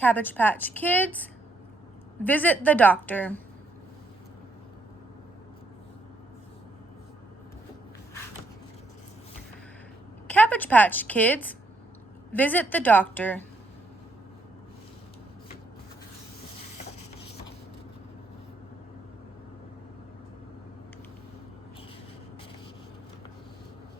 Cabbage Patch Kids, visit the doctor. Cabbage Patch Kids, visit the doctor.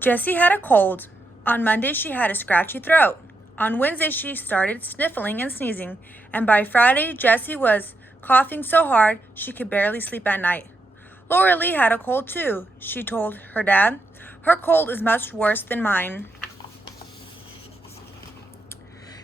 Jessie had a cold. On Monday, she had a scratchy throat. On Wednesday, she started sniffling and sneezing. And by Friday, Jessie was coughing so hard she could barely sleep at night. Laura Lee had a cold too, she told her dad. Her cold is much worse than mine.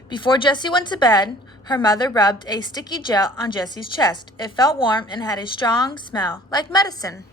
Before Jessie went to bed, her mother rubbed a sticky gel on Jessie's chest. It felt warm and had a strong smell, like medicine.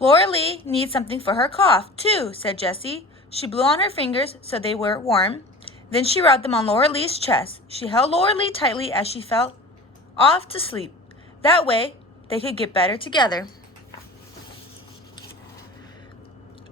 Laura Lee needs something for her cough, too, said Jessie. She blew on her fingers so they were warm. Then she rubbed them on Laura Lee's chest. She held Laura Lee tightly as she fell off to sleep. That way, they could get better together.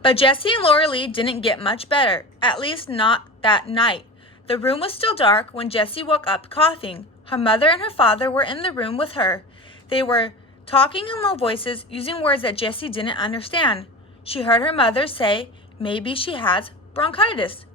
But Jessie and Laura Lee didn't get much better, at least not that night. The room was still dark when Jessie woke up coughing. Her mother and her father were in the room with her. They were talking in low voices, using words that Jessie didn't understand. She heard her mother say, maybe she has bronchitis.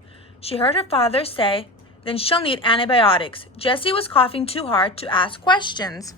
She heard her father say, then she'll need antibiotics. Jessie was coughing too hard to ask questions.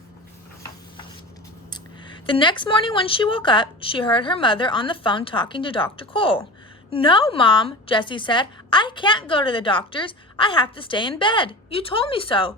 The next morning when she woke up, she heard her mother on the phone talking to Dr. Cole. No, Mom, Jessie said. I can't go to the doctor's. I have to stay in bed. You told me so.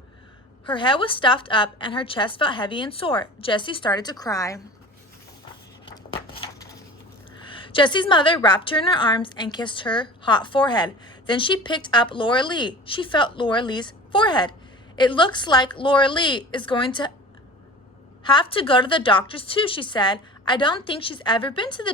Her head was stuffed up and her chest felt heavy and sore. Jessie started to cry. Jessie's mother wrapped her in her arms and kissed her hot forehead. Then she picked up Laura Lee. She felt Laura Lee's forehead. It looks like Laura Lee is going to have to go to the doctor's too, she said. I don't think she's ever been to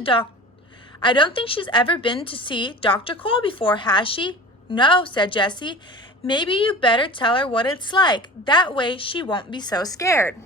see Dr. Cole before, has she? No, said Jessie. Maybe you better tell her what it's like. That way she won't be so scared.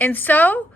And so,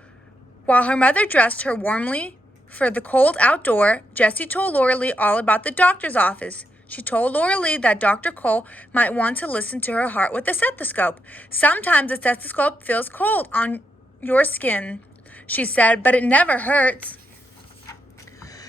while her mother dressed her warmly for the cold outdoor, Jessie told Laura Lee all about the doctor's office. She told Laura Lee that Dr. Cole might want to listen to her heart with a stethoscope. Sometimes a stethoscope feels cold on your skin, she said, but it never hurts.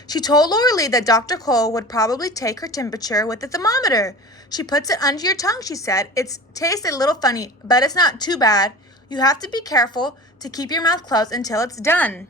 She told Laura Lee that Dr. Cole would probably take her temperature with a thermometer. She puts it under your tongue, she said. It tastes a little funny, but it's not too bad. You have to be careful to keep your mouth closed until it's done.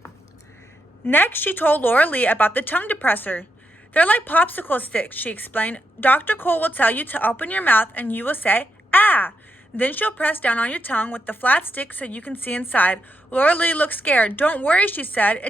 Next, she told Laura Lee about the tongue depressor. They're like popsicle sticks, she explained. Dr. Cole will tell you to open your mouth and you will say, ah. Then she'll press down on your tongue with the flat stick so you can see inside. Laura Lee looked scared. Don't worry, she said.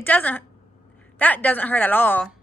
That doesn't hurt at all.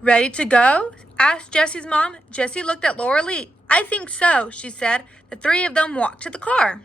Ready to go? Asked Jessie's mom. Jessie looked at Laura Lee. I think so, she said. The three of them walked to the car.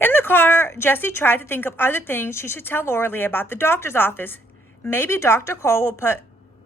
In the car, Jessie tried to think of other things she should tell Laura Lee about the doctor's office. Maybe Dr. Cole will put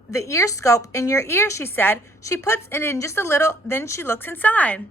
the ear scope in your ear, she said. She puts it in just a little, then she looks inside.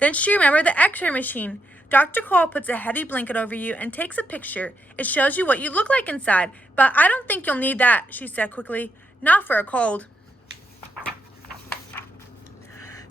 Then she remembered the x-ray machine. Dr. Cole puts a heavy blanket over you and takes a picture. It shows you what you look like inside. But I don't think you'll need that, she said quickly. Not for a cold.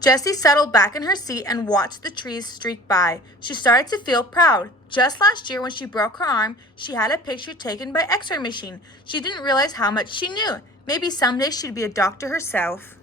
Jessie settled back in her seat and watched the trees streak by. She started to feel proud. Just last year when she broke her arm, she had a picture taken by x-ray machine. She didn't realize how much she knew. Maybe someday she'd be a doctor herself.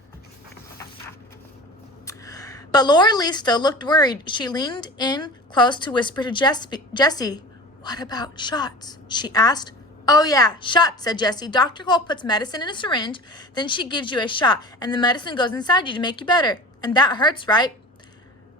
But Laura Lee still looked worried. She leaned in close to whisper to Jessie. What about shots? She asked. Oh yeah, shots, said Jessie. Dr. Cole puts medicine in a syringe, then she gives you a shot, and the medicine goes inside you to make you better. And that hurts, right?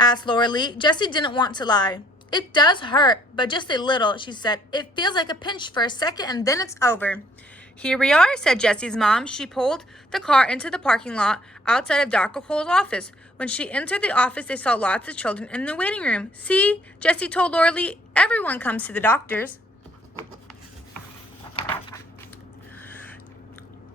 Asked Laura Lee. Jessie didn't want to lie. It does hurt, but just a little, she said. It feels like a pinch for a second, and then it's over. Here we are, said Jessie's mom. She pulled the car into the parking lot outside of Dr. Cole's office. When she entered the office, they saw lots of children in the waiting room. See, Jessie told Laura Lee, everyone comes to the doctor's.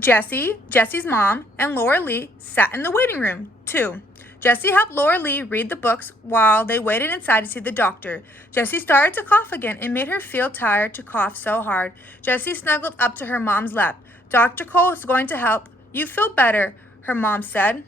Jessie's mom, and Laura Lee sat in the waiting room, too. Jessie helped Laura Lee read the books while they waited inside to see the doctor. Jessie started to cough again. It made her feel tired to cough so hard. Jessie snuggled up to her mom's lap. Dr. Cole is going to help you feel better, her mom said.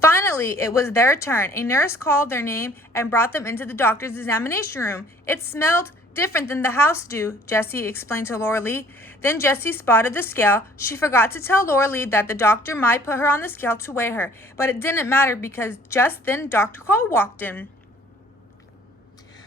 Finally, it was their turn. A nurse called their name and brought them into the doctor's examination room. It smelled different than the house do, Jessie explained to Laura Lee. Then Jessie spotted the scale. She forgot to tell Laura Lee that the doctor might put her on the scale to weigh her, but it didn't matter because just then Dr. Cole walked in.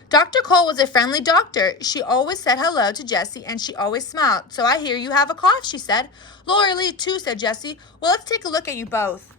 Dr. Cole was a friendly doctor. She always said hello to Jessie, and she always smiled. "So I hear you have a cough," she said. "Laura Lee, too," said Jessie. "Well, let's take a look at you both."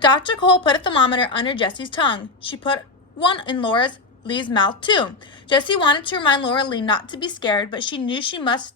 Dr. Cole put a thermometer under Jessie's tongue. She put one in Laura Lee's mouth, too. Jessie wanted to remind Laura Lee not to be scared, but she knew she must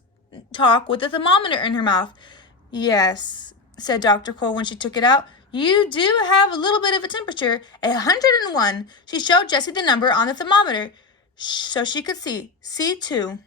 talk with the thermometer in her mouth. "Yes," said Dr. Cole when she took it out. "You do have a little bit of a temperature, 101. She showed Jessie the number on the thermometer so she could see. C2.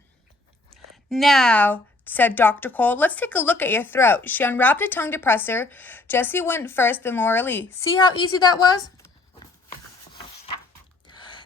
"Now," said Dr. Cole, "let's take a look at your throat." She unwrapped a tongue depressor. Jessie went first, then Laura Lee. "See how easy that was?"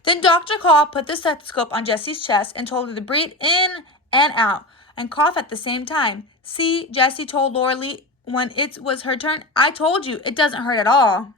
Then Dr. Cole put the stethoscope on Jessie's chest and told her to breathe in and out and cough at the same time. "See," Jessie told Laura Lee when it was her turn. "I told you, it doesn't hurt at all."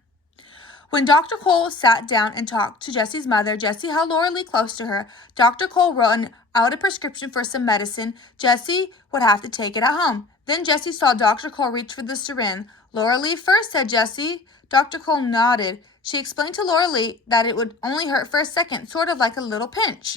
When Dr. Cole sat down and talked to Jessie's mother, Jessie held Laura Lee close to her. Dr. Cole wrote out a prescription for some medicine. Jessie would have to take it at home. Then Jessie saw Dr. Cole reach for the syringe. "Laura Lee first," said Jessie. Dr. Cole nodded. She explained to Laura Lee that it would only hurt for a second, sort of like a little pinch.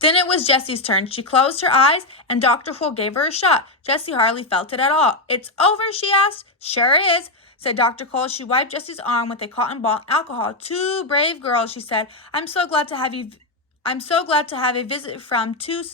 Then it was Jessie's turn. She closed her eyes, and Dr. Cole gave her a shot. Jessie hardly felt it at all. "It's over?" she asked. "Sure is," said Dr. Cole. She wiped Jessie's arm with a cotton ball and alcohol. "Two brave girls," she said. I'm so glad to have a visit from two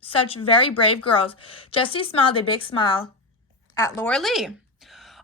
such very brave girls." Jessie smiled a big smile at Laura Lee.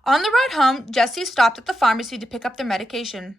On the ride home, Jessie stopped at the pharmacy to pick up their medication.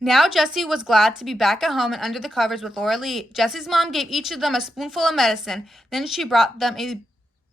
Now Jessie was glad to be back at home and under the covers with Laura Lee. Jessie's mom gave each of them a spoonful of medicine. Then she brought them a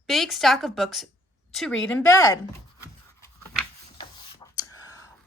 big stack of books to read in bed.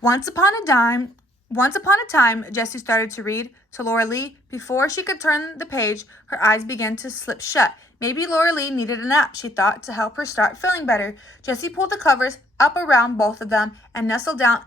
Once upon a time, Jessie started to read to Laura Lee. Before she could turn the page, her eyes began to slip shut. Maybe Laura Lee needed a nap, she thought, to help her start feeling better. Jessie pulled the covers up around both of them and nestled down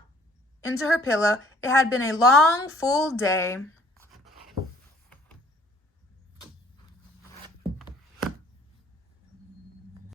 into her pillow. It had been a long, full day.